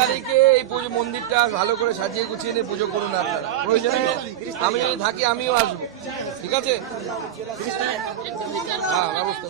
তারিখে এই পুজো মন্দিরটা ভালো করে সাজিয়ে গুছিয়ে নিয়ে পুজো করুন আপনারা। প্রয়োজনে আমি যদি থাকি আমিও আসবো, ঠিক আছে? হ্যাঁ, ব্যবস্থা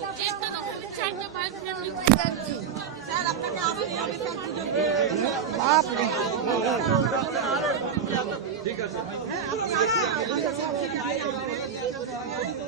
ঠিক আছে,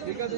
ঠিক আছে।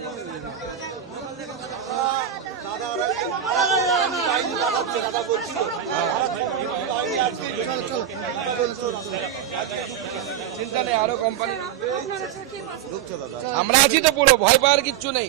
চিন্তা নেই, আরো কোম্পানি আমরা আছি তো, পুরো ভয় পাওয়ার কিচ্ছু নেই।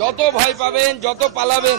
যত ভয় পাবেন, যত পালাবেন,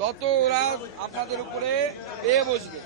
তত ওরা আপনাদের উপরে এ বসবে।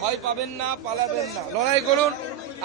ভয় পাবেন না, পালাবেন না, লড়াই করুন,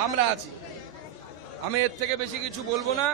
আমরা আছি। আমি এর থেকে বেশি কিছু বলবো না,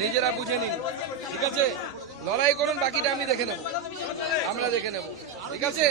নিজেরা বুঝে নিন, ঠিক আছে? লড়াই করুন, বাকিটা আমি দেখে নেব, আমরা দেখে নেব, ঠিক আছে?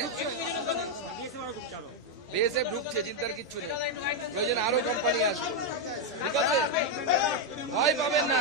বিএসএফ ঢুকছে, চিন্তার কিচ্ছু নেই। প্রয়োজন আরো কোম্পানি আসবে, ঠিক আছে? ভয় পাবেন না।